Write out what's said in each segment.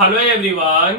Hello everyone,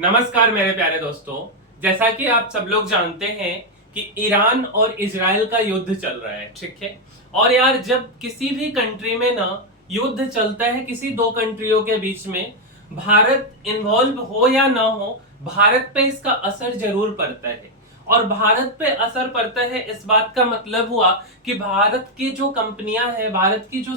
नमस्कार मेरे प्यारे दोस्तों। जैसा कि आप सब लोग जानते हैं कि ईरान और इजराइल का युद्ध चल रहा है, ठीक है। और यार, जब किसी भी कंट्री में ना युद्ध चलता है, किसी दो कंट्रियों के बीच में, भारत इन्वॉल्व हो या ना हो, भारत पे इसका असर जरूर पड़ता है। और भारत पे असर पड़ता है, इस बात का मतलब हुआ कि भारत की जो कंपनियां हैं, भारत की जो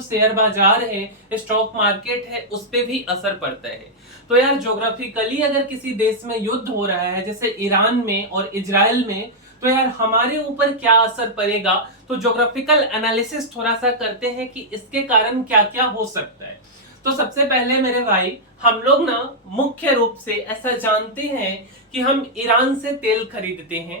शेयर बाजार है, स्टॉक मार्केट है, उस पे भी असर पड़ता है। तो यार, ज्योग्राफिकली अगर किसी देश में युद्ध हो रहा है, जैसे ईरान में और इजराइल में, तो यार हमारे ऊपर क्या असर पड़ेगा। तो ज्योग्राफिकल एनालिसिस थोड़ा सा करते हैं कि इसके कारण क्या क्या हो सकता है। तो सबसे पहले मेरे भाई, हम लोग ना मुख्य रूप से ऐसा जानते हैं कि हम ईरान से तेल खरीदते हैं,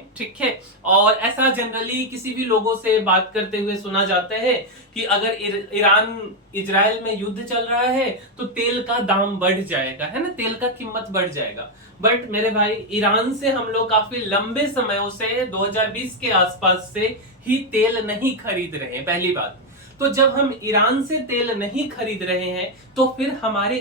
ठीक है। और ऐसा जनरली किसी भी लोगों से बात करते हुए सुना जाता है कि अगर ईरान इजराइल में युद्ध चल रहा है तो तेल का दाम बढ़ जाएगा, है ना, तेल का कीमत बढ़ जाएगा। बट मेरे भाई, ईरान से हम लोग काफी लंबे समयों से 2020 के आसपास से ही तेल नहीं खरीद रहे हैं, पहली बात। तो जब हम ईरान से तेल नहीं खरीद रहे हैं तो फिर हमारे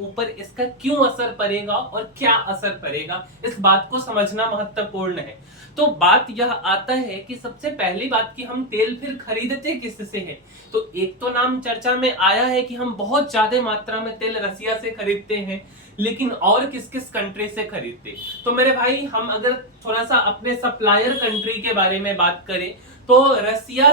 ऊपर इसका क्यों असर पड़ेगा और क्या असर पड़ेगा, इस बात को समझना महत्वपूर्ण है। तो बात यह आता है कि सबसे पहली बात कि हम तेल फिर खरीदते किससे हैं। तो एक तो नाम चर्चा में आया है कि हम बहुत ज्यादा मात्रा में तेल रसिया से खरीदते हैं, लेकिन और किस किस कंट्री से खरीदते। तो मेरे भाई, हम अगर थोड़ा सा अपने सप्लायर कंट्री के बारे में बात करें तो रसिया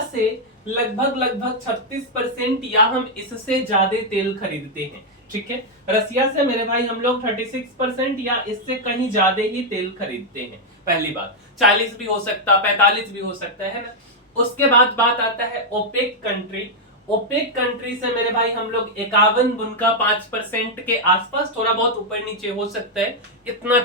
से लगभग लगभग 36% या हम इससे ज्यादा तेल खरीदते हैं, ठीक है। रसिया से मेरे भाई हम लोग 36% या इससे कहीं ज्यादा ही तेल खरीदते हैं, पहली बात। 40 भी हो सकता, 45 भी हो सकता है ना। उसके बाद बात आता है ओपेक कंट्री। ओपेक कंट्री से मेरे भाई हम लोग 51.5% के आसपास, थोड़ा बहुत ऊपर नीचे हो सकता है, इतना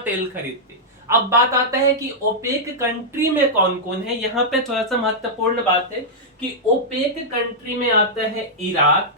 तेल खरीदते। अब बात आता है कि ओपेक कंट्री में कौन कौन है। यहाँ पे थोड़ा सा महत्वपूर्ण बात है कि ओपेक कंट्री में आता है इराक,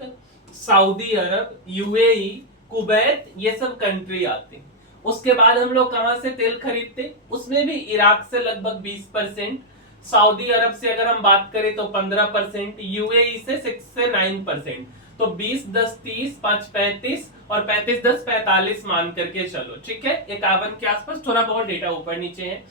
सऊदी अरब, यूएई, कुवैत, ये सब कंट्री आते हैं। उसके बाद हम लोग कहां से तेल खरीदते, उसमें भी इराक से लगभग 20%, सऊदी अरब से अगर हम बात करें तो 15%, यूएई से 6 से 9%। तो 20 10 30 5 35 और 35 10 45 मान करके चलो, ठीक है। 51 के आसपास, थोड़ा बहुत डेटा ऊपर नीचे है।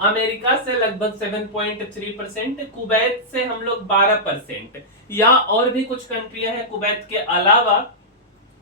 अमेरिका से लगभग 7.3%, कुवैत से हम लोग 12%, या और भी कुछ कंट्रियां हैं कुवैत के अलावा,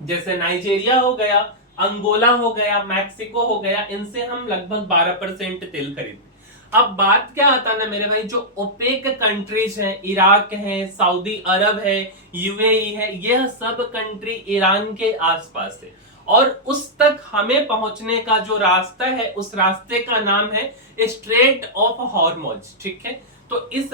जैसे नाइजीरिया हो गया, अंगोला हो गया, मैक्सिको हो गया, इनसे हम लगभग 12% तेल खरीदते। अब बात क्या आता है ना मेरे भाई, जो ओपेक कंट्रीज हैं, इराक है, सऊदी अरब है, यूएई है, यह सब कंट्री ईरान के आसपास है। और उस तक हमें पहुंचने का जो रास्ता है, उस रास्ते का नाम है स्ट्रेट ऑफ हॉर्मुज, ठीक है। तो इस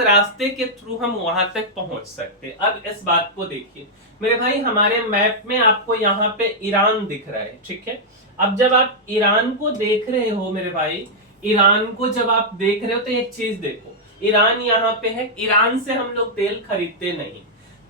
रास्ते के थ्रू हम वहां तक पहुंच सकते हैं। अब इस बात को देखिए मेरे भाई, हमारे मैप में आपको यहाँ पे ईरान दिख रहा है, ठीक है। अब जब आप ईरान को देख रहे हो मेरे भाई, ईरान को जब आप देख रहे हो तो एक चीज देखो, ईरान यहाँ पे है। ईरान से हम लोग तेल खरीदते नहीं।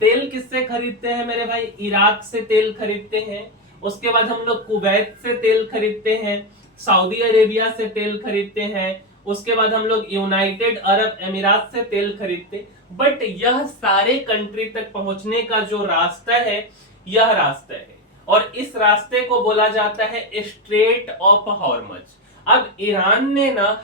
तेल किससे खरीदते हैं मेरे भाई, इराक से तेल खरीदते हैं। उसके बाद हम लोग कुवैत से तेल खरीदते हैं, सऊदी अरेबिया से तेल खरीदते हैं। उसके बाद हम लोग यूनाइटेड अरब अमीरात से तेल खरीदते। बट यह सारे कंट्री तक पहुंचने का जो रास्ता है, यह रास्ता है, और इस रास्ते को बोला जाता है स्ट्रेट ऑफ हॉर्मुज। अब ईरान ने ना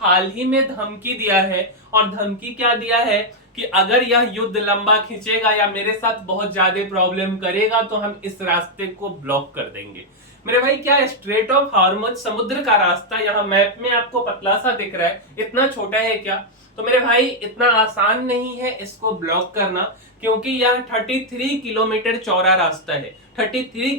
हाल ही में धमकी दिया है, और धमकी क्या दिया है कि अगर यह युद्ध लंबा खींचेगा या मेरे साथ बहुत ज्यादा प्रॉब्लम करेगा तो हम इस रास्ते को ब्लॉक कर देंगे। मेरे भाई, क्या स्ट्रेट ऑफ हॉर्मुज समुद्र का रास्ता यहाँ मैप में आपको पतला सा दिख रहा है, इतना छोटा है क्या? तो मेरे भाई, इतना आसान नहीं है इसको ब्लॉक करना, क्योंकि यह 33 किलोमीटर चौड़ा रास्ता है। 33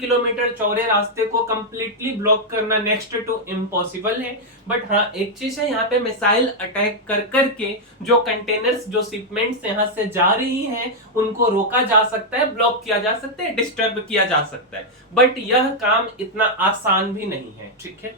किलोमीटर चौड़े रास्ते को कंप्लीटली ब्लॉक करना नेक्स्ट टू इम्पॉसिबल है। बट हाँ, एक चीज है, यहाँ पे मिसाइल अटैक कर करके जो कंटेनर्स, जो शिपमेंट्स यहाँ से जा रही हैं, उनको रोका जा सकता है, ब्लॉक किया जा सकता है, डिस्टर्ब किया जा सकता है। बट यह काम इतना आसान भी नहीं है, ठीक है।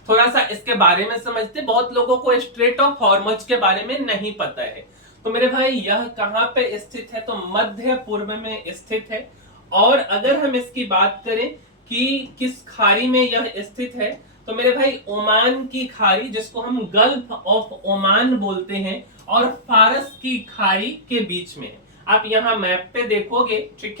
थोड़ा सा इसके बारे में समझते। बहुत लोगों को स्ट्रेट ऑफ हॉर्मुज के बारे में नहीं पता है। तो मेरे भाई, यह कहां पे स्थित है, तो मध्य पूर्व में स्थित है। और अगर हम इसकी बात करें कि किस खाड़ी में यह स्थित है, तो मेरे भाई, ओमान की खाड़ी, जिसको हम गल्फ ऑफ ओमान बोलते हैं, और फारस की खाड़ी के बीच में है। आप यहाँ मैप पे देखोगे, ठीक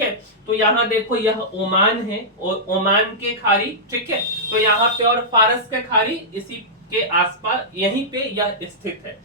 है, तो यहाँ देखो यह ओमान है और ओमान के खाड़ी, ठीक है, तो यहाँ पे और फारस के खाड़ी इसी के आसपास यहीं पे यह स्थित है।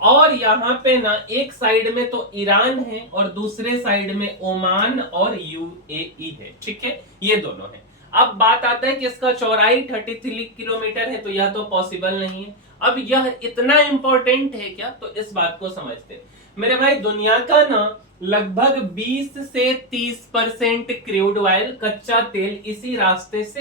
और यहाँ पे ना एक साइड में तो ईरान है और दूसरे साइड में ओमान और यूएई है, ठीक है, ये दोनों है। अब बात आता है कि इसका चौड़ाई 33 किलोमीटर है, तो यह तो पॉसिबल नहीं है। अब यह इतना इंपॉर्टेंट है क्या, तो इस बात को समझते हैं मेरे भाई। दुनिया का ना लगभग 20 से 30% क्रूड ऑयल कच्चा तेल इसी रास्ते से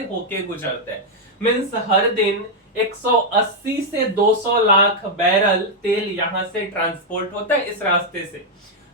होके गुजरता है। मीन्स हर दिन 180 से 200 लाख बैरल तेल यहां से ट्रांसपोर्ट होता है इस रास्ते से।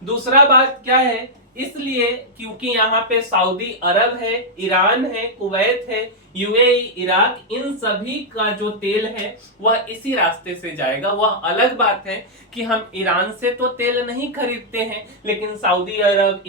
दूसरा बात क्या है, इसलिए क्योंकि यहाँ पे सऊदी अरब है, ईरान है, कुवैत है, यूएई, इराक, इन सभी का जो तेल है वह इसी रास्ते से जाएगा। वह अलग बात है कि हम ईरान से तो तेल नहीं खरीदते हैं, लेकिन सऊदी अरब,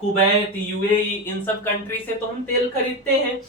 कुवैत, यूएई, इन सब कंट्री से तो हम तेल खरीदते हैं।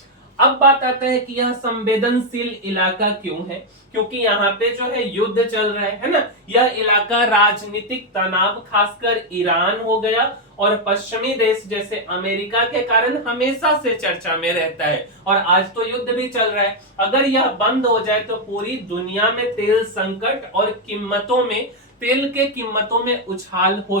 अब बात आता है कि यह संवेदनशील इलाका क्यों है, क्योंकि यहाँ पे जो है युद्ध चल रहा है ना। यह इलाका राजनीतिक तनाव खासकर ईरान हो गया और पश्चिमी देश जैसे अमेरिका के कारण हमेशा से चर्चा में रहता है, और आज तो युद्ध भी चल रहा है। अगर यह बंद हो जाए तो पूरी दुनिया में तेल संकट और कीमतों में, तेल के कीमतों में उछाल हो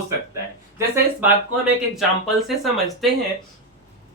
सकता है। जैसे इस बात को हम एक एग्जांपल से समझते हैं।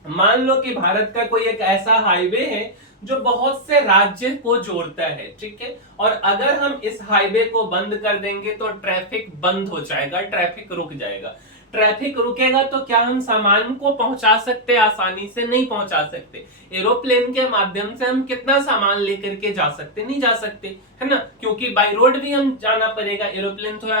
मान लो कि भारत का कोई एक ऐसा हाईवे है जो बहुत से राज्य को जोड़ता है, ठीक है, और अगर हम इस हाईवे को बंद कर देंगे तो ट्रैफिक बंद हो जाएगा, ट्रैफिक रुक जाएगा। ट्रैफिक रुकेगा तो क्या हम सामान को पहुंचा सकते? आसानी से नहीं पहुंचा सकते। एरोप्लेन के माध्यम से हम कितना सामान लेकर के जा सकते? नहीं जा सकते, है ना, क्योंकि बाई रोड भी हम जाना पड़ेगा, एरोप्लेन थोड़ा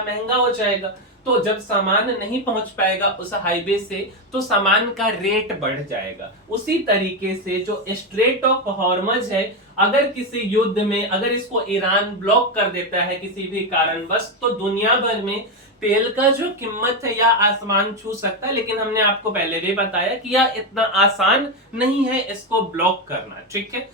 महंगा हो जाएगा। तो जब सामान नहीं पहुंच पाएगा उस हाईवे से तो सामान का रेट बढ़ जाएगा। उसी तरीके से जो स्ट्रेट ऑफ हॉर्मज है, अगर किसी युद्ध में अगर इसको ईरान ब्लॉक कर देता है किसी भी कारणवश, तो दुनिया भर में तेल का जो कीमत है या आसमान छू सकता है। लेकिन हमने आपको पहले भी बताया कि यह इतना आसान नहीं है इसको ब्लॉक करना, ठीक है।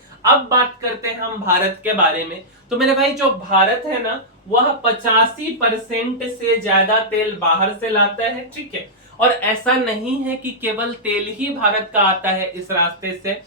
अब बात करते हैं हम भारत के बारे में। तो मेरे भाई जो भारत है ना, वह 85% से ज्यादा तेल बाहर से लाता है, ठीक है। और ऐसा नहीं है कि केवल तेल ही भारत का आता है इस रास्ते से,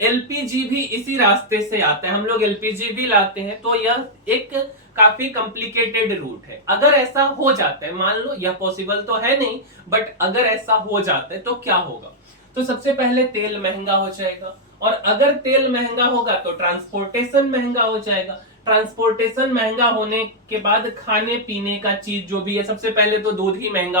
एलपीजी भी इसी रास्ते से आता है। हम लोग एलपीजी भी लाते हैं, तो यह एक काफी कॉम्प्लिकेटेड रूट है। अगर ऐसा हो जाता है, मान लो यह पॉसिबल तो है नहीं, बट अगर ऐसा हो जाता है तो क्या होगा? तो सबसे पहले तेल महंगा हो जाएगा, और अगर तेल महंगा होगा तो ट्रांसपोर्टेशन महंगा हो जाएगा। ट्रांसपोर्टेशन महंगा होने के बाद खाने पीने का चीज जो भी है, सबसे पहले तो दूध ही महंगा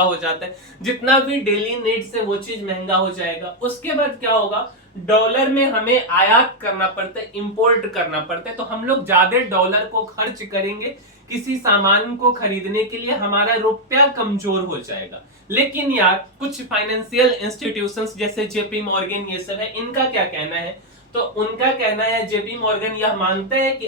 हो जाता है, जितना भी डेली नीड्स है वो चीज महंगा हो जाएगा। उसके बाद क्या होगा? डॉलर में हमें आयात करना पड़ता है, इंपोर्ट करना पड़ता है, तो हम लोग ज्यादा डॉलर को खर्च करेंगे किसी सामान को खरीदने के लिए, हमारा रुपया कमजोर हो जाएगा। लेकिन यार कुछ फाइनेंशियल इंस्टीट्यूशंस जैसे जेपी मॉर्गन ये सब है, इनका क्या कहना है? तो उनका कहना है, जेपी मॉर्गन यह मानते हैं कि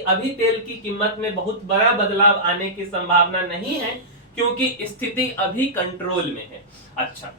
अभी तेल की कीमत में बहुत बड़ा बदलाव आने की संभावना नहीं है, क्योंकि स्थिति अभी कंट्रोल में है। अच्छा,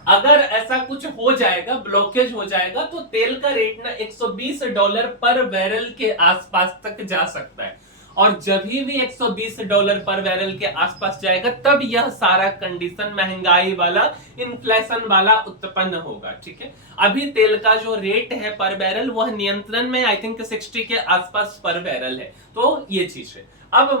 अगर ऐसा कुछ हो जाएगा, ब्लॉकेज हो जाएगा, तो तेल का रेट ना $120 पर बैरल के आसपास तक जा सकता है। और जब भी $120 पर बैरल के आसपास जाएगा, तब यह सारा कंडीशन महंगाई वाला, इन्फ्लेशन वाला उत्पन्न होगा, ठीक है। अभी तेल का जो रेट है पर बैरल वह नियंत्रण में, आई थिंक 60 के आसपास पर बैरल है, तो ये चीज है। अब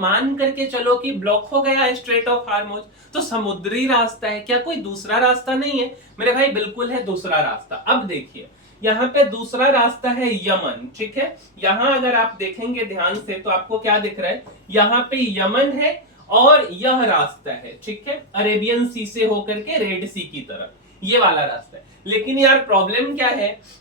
मान करके चलो कि ब्लॉक हो गया स्ट्रेट ऑफ हार्मुज, तो समुद्री रास्ता है, क्या कोई दूसरा रास्ता नहीं है? मेरे भाई बिल्कुल है दूसरा रास्ता। अब देखिए यहाँ पे दूसरा रास्ता है यमन, ठीक है। यहाँ अगर आप देखेंगे ध्यान से तो आपको क्या दिख रहा है? यहाँ पे यमन है और यह रास्ता है, ठीक है, अरेबियन सी से होकर के रेड सी की तरफ, ये वाला रास्ता है। लेकिन यार प्रॉब्लम क्या है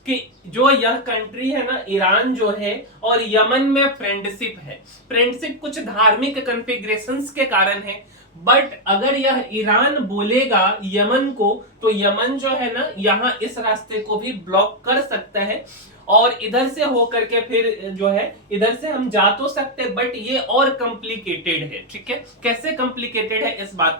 कि जो यह कंट्री है ना, ईरान जो है और यमन में फ्रेंडशिप है। फ्रेंडशिप कुछ धार्मिक कॉन्फ़िगरेशंस के कारण है, बट अगर यह ईरान बोलेगा यमन को, तो यमन जो है ना यहाँ इस रास्ते को भी ब्लॉक कर सकता है, और इधर से होकर के फिर जो है इधर से हम जा तो सकते, बट ये और कॉम्प्लिकेटेड है, ठीक है। कैसे कॉम्प्लिकेटेड है इस बात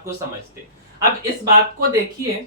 को समझते। अब इस बात को देखिए,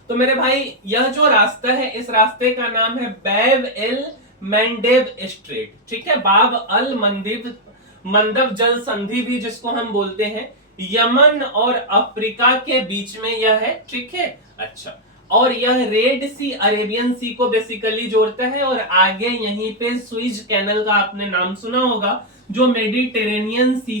तो मेरे भाई यह जो रास्ता है, इस रास्ते का नाम है बैब एल मैंडेब स्ट्रेट, ठीक है। बाब अल मंदिब, मंदब जल संधि भी जिसको हम बोलते हैं, यमन और अफ्रीका के बीच में यह है, ठीक है। अच्छा, और यह रेड सी अरेबियन सी को बेसिकली जोड़ता है, और आगे यहीं पे स्विज कैनल का आपने नाम सुना होगा, जो मेडिटेरेनियन सी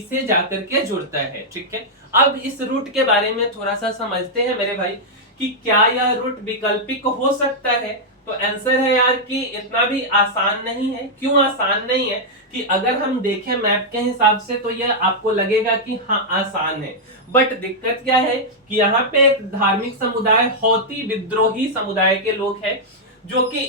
से जाकर के जुड़ता है, ठीक है। अब इस रूट के बारे में थोड़ा सा समझते हैं मेरे भाई, कि क्या यह रूट वैकल्पिक हो सकता है। तो आंसर है यार कि इतना भी आसान नहीं है। क्यों आसान नहीं है? कि अगर हम देखें मैप के हिसाब से तो यह आपको लगेगा कि हाँ आसान है, बट दिक्कत क्या है कि यहाँ पे एक धार्मिक समुदाय हौती विद्रोही समुदाय के लोग हैं, जो कि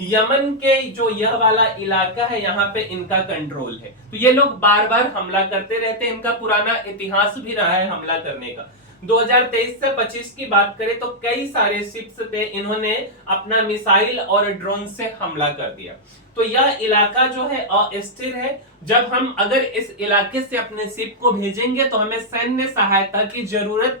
यमन के जो यह वाला इलाका है यहाँ पे इनका कंट्रोल है। तो ये लोग बार बार हमला करते रहते हैं, इनका पुराना इतिहास भी रहा है हमला करने का। 2023 से 25 की बात करें तो कई सारे शिप्स पे इन्होंने अपना मिसाइल और ड्रोन से हमला कर दिया। तो यह इलाका जो है अस्थिर है। जब हम अगर इस इलाके से अपने शिप को भेजेंगे तो हमें सैन्य सहायता की जरूरत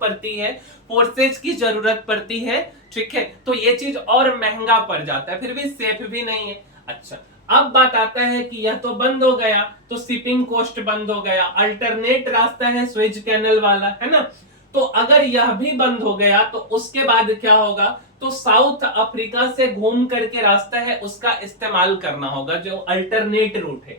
पड़ती है, फोर्सेज की जरूरत पड़ती है, ठीक है। तो ये चीज और महंगा पड़ जाता है, फिर भी सेफ भी नहीं है। अच्छा, अब बात आता है कि यह तो बंद हो गया, तो शिपिंग कॉस्ट बंद हो गया, अल्टरनेट रास्ता है स्वेज कैनल वाला, है ना। तो अगर यह भी बंद हो गया तो उसके बाद क्या होगा? तो साउथ अफ्रीका से घूम करके रास्ता है उसका इस्तेमाल करना होगा, जो अल्टरनेट रूट है।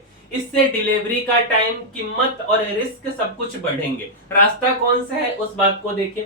इससे डिलीवरी का टाइम, कीमत और रिस्क सब कुछ बढ़ेंगे। रास्ता कौन सा है उस बात को देखिए।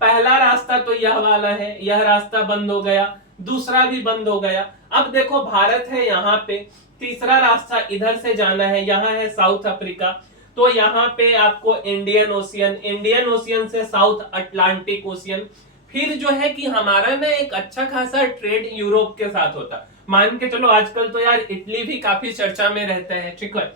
पहला रास्ता तो यह वाला है, यह रास्ता बंद हो गया, दूसरा भी बंद हो गया। अब देखो भारत है यहाँ पे, तीसरा रास्ता इधर से जाना है, यहाँ है साउथ अफ्रीका, तो यहाँ पे आपको इंडियन ओशियन, इंडियन ओशियन से साउथ अटलांटिक ओशियन, फिर जो है कि हमारा ना एक अच्छा खासा ट्रेड यूरोप के साथ होता। मान के चलो आजकल तो यार इटली भी काफी चर्चा में रहता है, ठीक है।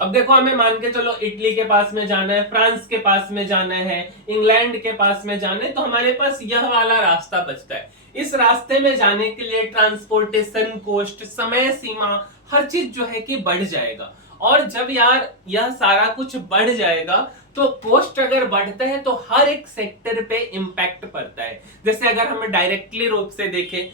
अब देखो हमें मान के चलो इटली के पास में जाना है, फ्रांस के पास में जाना है, इंग्लैंड के पास में जाना है, तो हमारे पास यह वाला रास्ता बचता है। इस रास्ते में जाने के लिए ट्रांसपोर्टेशन कॉस्ट, समय सीमा, हर चीज जो है कि बढ़ जाएगा। और जब यार यह सारा कुछ बढ़ जाएगा तो कॉस्ट अगर बढ़ता है तो हर एक सेक्टर पे इंपैक्ट पड़ता है। जैसे अगर हम डायरेक्टली रूप से देखें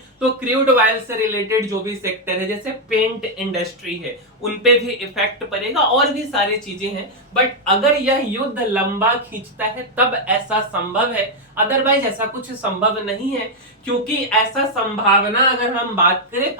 तो क्रूड ऑयल से रिलेटेड जो भी सेक्टर है, जैसे पेंट इंडस्ट्री है, उन पे भी इफेक्ट पड़ेगा, और भी सारी चीजें हैं। बट अगर यह युद्ध लंबा खींचता है तब ऐसा संभव है, अदरवाइज ऐसा कुछ संभव नहीं है। क्योंकि ऐसा संभावना अगर हम बात करें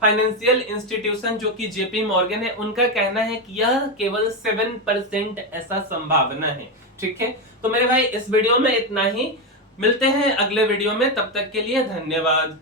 फाइनेंशियल इंस्टीट्यूशन जो कि जेपी मॉर्गन है, उनका कहना है कि यह केवल 7% ऐसा संभावना है, ठीक है। तो मेरे भाई इस वीडियो में इतना ही, मिलते हैं अगले वीडियो में, तब तक के लिए धन्यवाद।